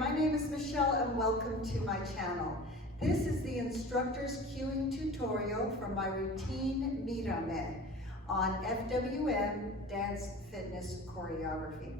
my name is Michelle and welcome to my channel. This is the instructor's cueing tutorial for my routine MÍRAME on FWM, Dance Fitness Choreography.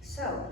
So,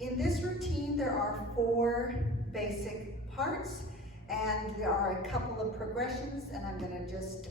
in this routine there are 4 basic parts and there are a couple of progressions, and I'm going to just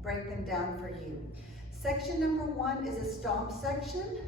break them down for you. Section number 1 is a stomp section.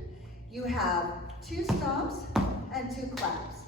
You have 2 stomps and 2 claps.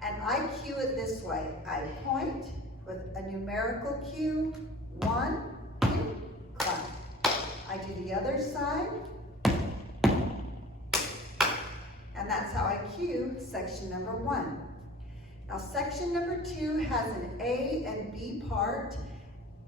And I cue it this way. I point with a numerical cue, 1, 2, clap. I do the other side. And that's how I cue section number 1. Now section number 2 has an A and B part.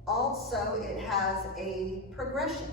Also, it has a progression.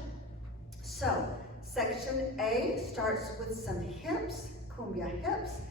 So, section A starts with some hips, cumbia hips.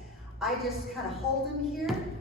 I just kind of hold them here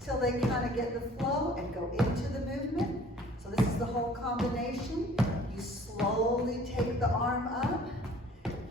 till they kind of get the flow and go into the movement. So this is the whole combination. You slowly take the arm up.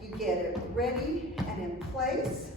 You get it ready and in place.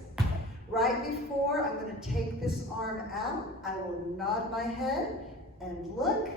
Right before I'm going to take this arm out, I will nod my head and look,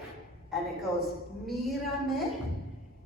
and it goes MÍRAME,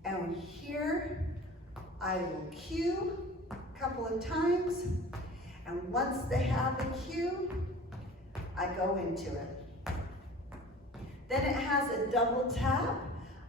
and here I will cue a couple of times, and once they have the cue, I go into it. Then it has a double tap.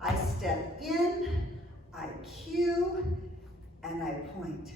I step in, I cue, and I point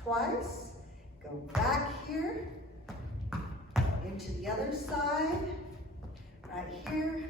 twice, go back here, into the other side, right here.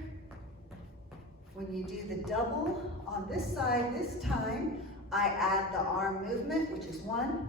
When you do the double on this side this time, I add the arm movement, which is 1,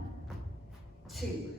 2.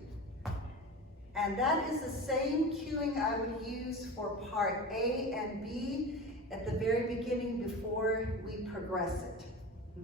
And that is the same cueing I would use for part A and B at the very beginning before we progress it,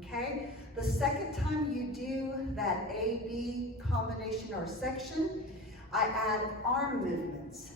okay? The second time you do that A-B combination or section, I add arm movements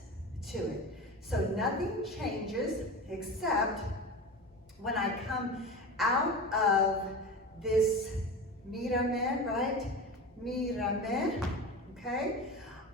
to it. So nothing changes except when I come out of this MÍRAME, right? MÍRAME, okay?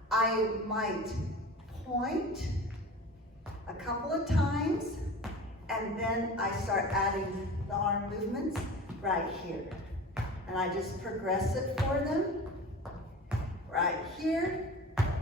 I might point a couple of times, and then I start adding the arm movements right here. And I just progress it for them right here.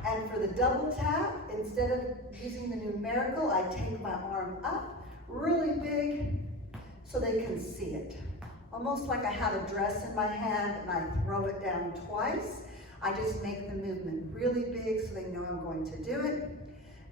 And for the double tap, instead of using the numerical, I take my arm up really big so they can see it. Almost like I have a dress in my hand and I throw it down twice. I just make the movement really big so they know I'm going to do it.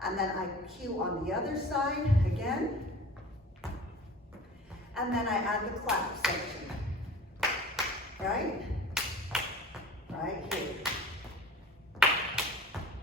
And then I cue on the other side again. And then I add the clap section. Right? Right here.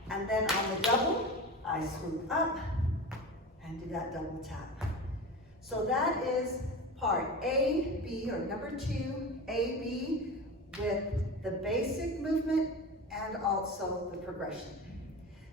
And then on the double, I swoop up and do that double tap. So that is part A, B, or number 2, A, B, with the basic movement and also the progression.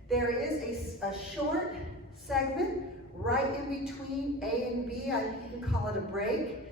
There is a short segment right in between A and B. I can call it a break.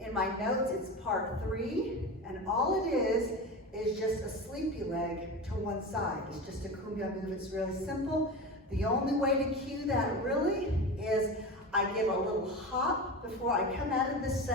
In my notes, it's part 3, and all it is just a sleepy leg to one side. It's just a cumbia move. It's really simple. The only way to cue that really is I give a little hop before I come out of this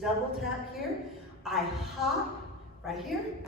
double tap here. I hop right here,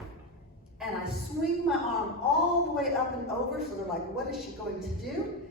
and I swing my arm all the way up and over, so they're like, what is she going to do?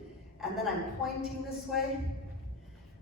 And then I'm pointing this way,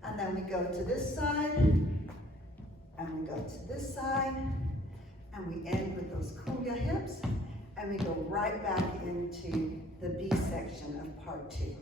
and then we go to this side, and we go to this side, and we end with those cumbia hips, and we go right back into the B section of part 2.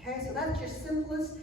Okay, so that's your simplest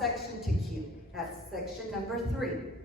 section to cue. That's section number 3.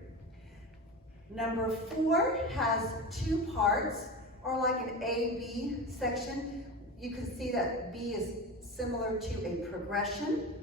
Number 4 has 2 parts, or like an A-B section. You can see that B is similar to a progression.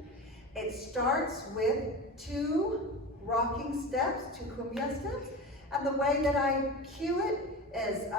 It starts with 2 rocking steps, 2 cumbia steps, and the way that I cue it is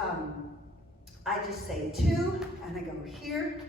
I just say 2, and I go here,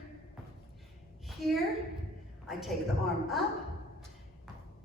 here. I take the arm up,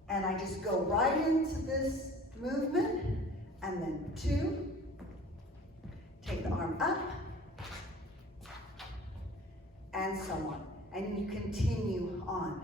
and I just go right into this movement, and then 2, take the arm up, and so on. and you continue on.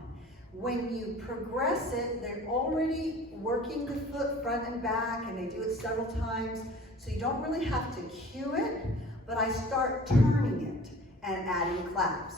When you progress it, they're already working the foot front and back, and they do it several times, so you don't really have to cue it, but I start turning it and adding claps.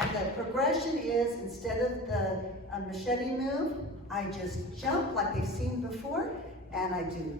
And the progression is, instead of the machete move, I just jump like they've seen before, and I do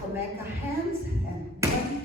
flamenco hands, and one,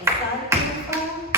a side profile,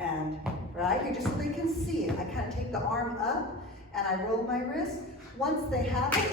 and right here, just so they can see it. I kind of take the arm up, and I roll my wrist. Once they have it,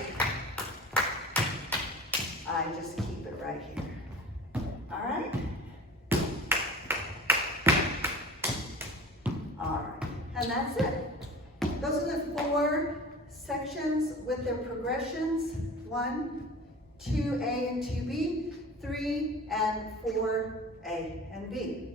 I just keep it right here. All right? All right, and that's it. Those are the 4 sections with their progressions. 1, 2A and 2B, 3 and 4A and B.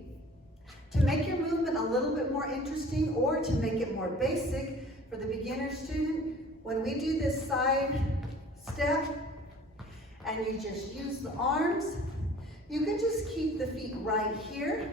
To make your movement a little bit more interesting, or to make it more basic for the beginner student, when we do this side step and you just use the arms, you can just keep the feet right here,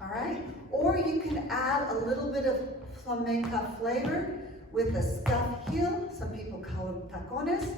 all right? Or you can add a little bit of flamenco flavor with a scuff heel, some people call them tacones,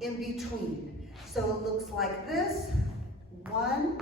in between. So it looks like this: 1,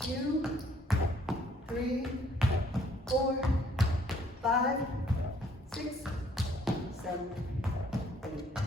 2, 3, 4, 5, 6, 7, 8.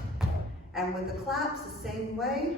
And with the claps, the same way.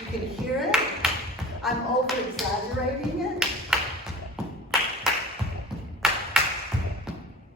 You can hear it. I'm over-exaggerating it.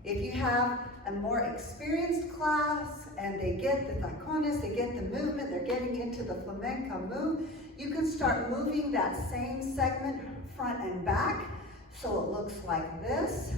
If you have a more experienced class and they get the tacones, they get the movement, they're getting into the flamenco move, you can start moving that same segment front and back so it looks like this.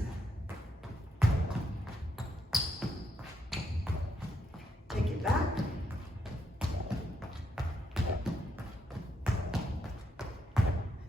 Take it back.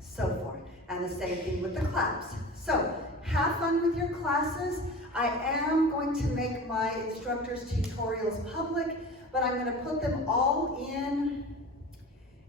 So forth. And the same thing with the claps. So have fun with your classes. I am going to make my instructors' tutorials public, but I'm going to put them all in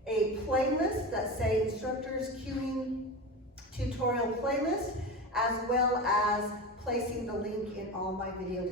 a playlist that say instructors cueing tutorial playlist, as well as placing the link in all my video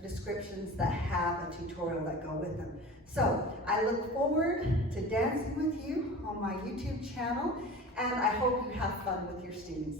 descriptions that have a tutorial that go with them. So I look forward to dancing with you on my YouTube channel, and I hope you have fun with your students.